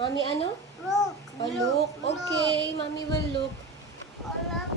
Mommy ano? Look. Oh, look. Okay, mommy will look. Olap.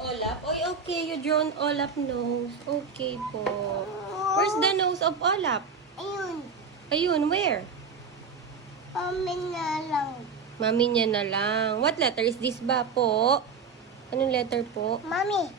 Olap? Oy, okay, you drawn Olap nose. Okay po. Where's the nose of Olap? Ayun. Ayun, where? Mami na lang. Mami niya na lang. What letter is this ba po? Anong letter po? Mami.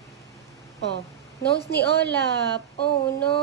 Oh, nose ni Olap. Oh, no.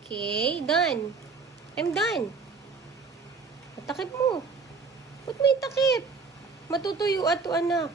Okay, done. I'm done. Takip mo. Ba't may takip? Matutuyo ato, anak.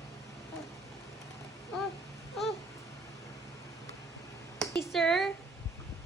Hey, sir?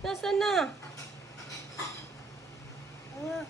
Nasaan na? Ano?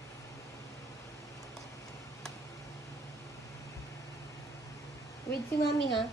Wait si mami, ha?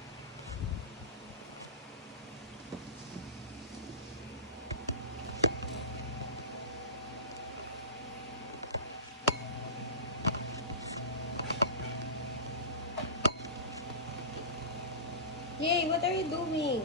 Yay, what are you doing?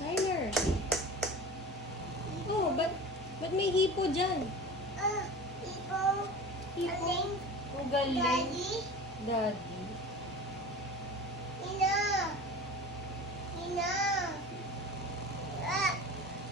Tyler. Oh, ba't may hipo dyan? Ipo. Hipo? Aling. Oh, galing. Daddy. Daddy. Ina. Ina.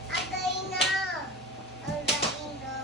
Agay na. Agay na.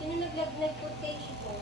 Sino nagput kay hipo?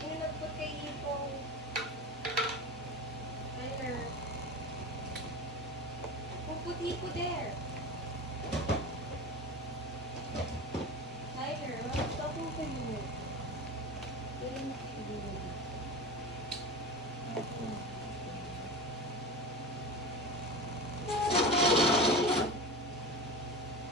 Sino nagput kay hipo? Tyler. Who put hipo there? Tyler, what's talking to you?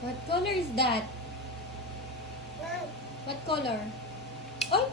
What color is that? What color? Ay!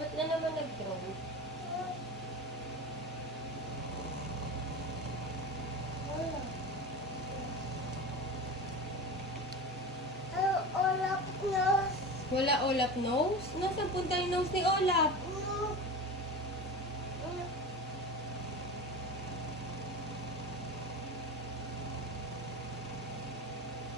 Ba't na naman nag-draw? Olap na. Wala Olap nose? Nasaan punta yung nose ni Olap?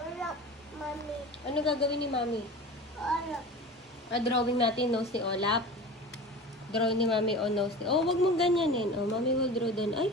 Olap, mami. Ano gagawin ni Mami? Olap. Drawing natin nose ni Olap. Drawing ni Mami o nose ni... Oh, wag mong ganyanin. Oh, Mami will draw doon. Ay!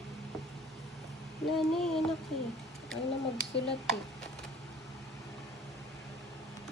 Nanay, anak eh. Ay na magsulat eh.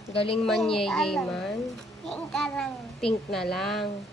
Galing man yeye man. Yung karang. Pink na lang.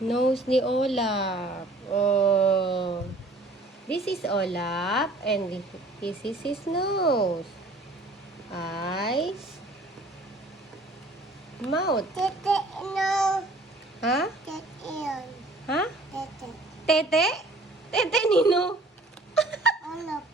Nose ni Olap. Oh. This is Olap and this is his nose. Eyes. Mouth. Tete, no. Ha? Tete yun. Ha? Tete. Tete? Tete nino? Olap.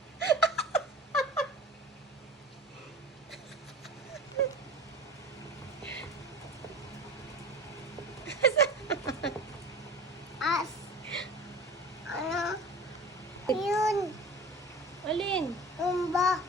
As. Ano? Yun. Alin? Tumba.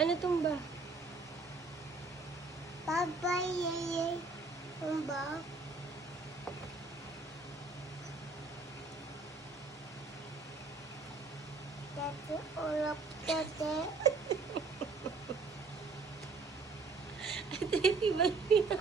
Ano tumba? Babay, yeye. Tumba. Tete, olap, tete. Tete ba yun?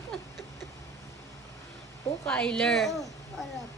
Oh, Kyler. Olap.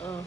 Oh.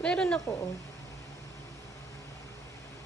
Meron ako, oh.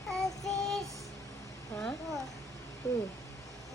Asis. Ha? Oh, Hmm.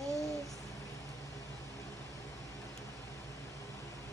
is.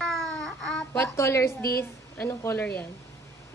Apa. What color is this? Anong color yan?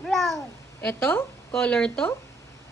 Brown. Ito? Color to?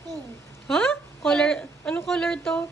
Pink. Ha? Color? Anong color to?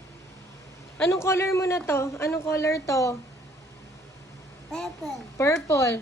Anong color mo na to? Anong color to? Purple. Purple.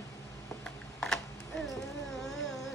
Mm.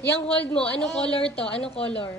Yang hold mo, anong color to? Anong color?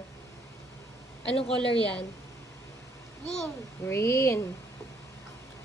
Anong color yan? Green. Green.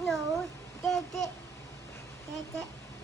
Nose. Tete. Tete.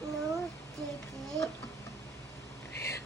Nose. Tete.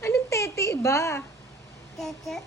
Anong tete ba? Tete.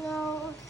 Nose.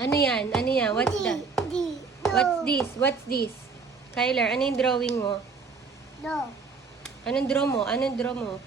Ano yan? Ano yan? What's that? D. What's this? What's this? Kyler, ano yung drawing mo? No. Anong draw mo? Anong draw mo?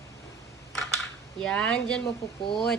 Yan, dyan mo puput.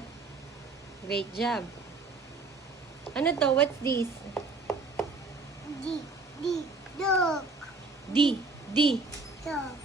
Great job. Ano to? What's this? D. D. Dog. D. D. Dog.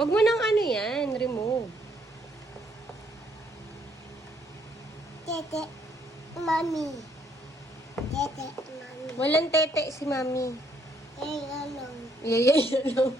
Wag mo nang ano yan. Remove. Tete. Mommy. Tete. Mommy. Walang tete si mami. Hey, ano? Yayay na lang.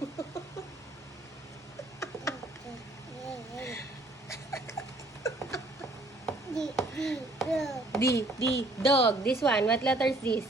D. D. Dog. D. D. Dog. This one. What letter is this?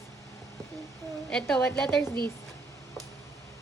Eto, what letter is this?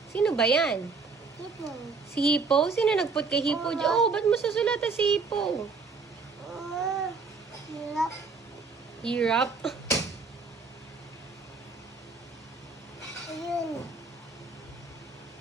Sino ba yan? Tipo. Si Hippo? Sino nagput kay Hippo? Oh, ba't mo susulatan si Hippo? Hirap. Hirap. Ayun.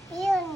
Ayun.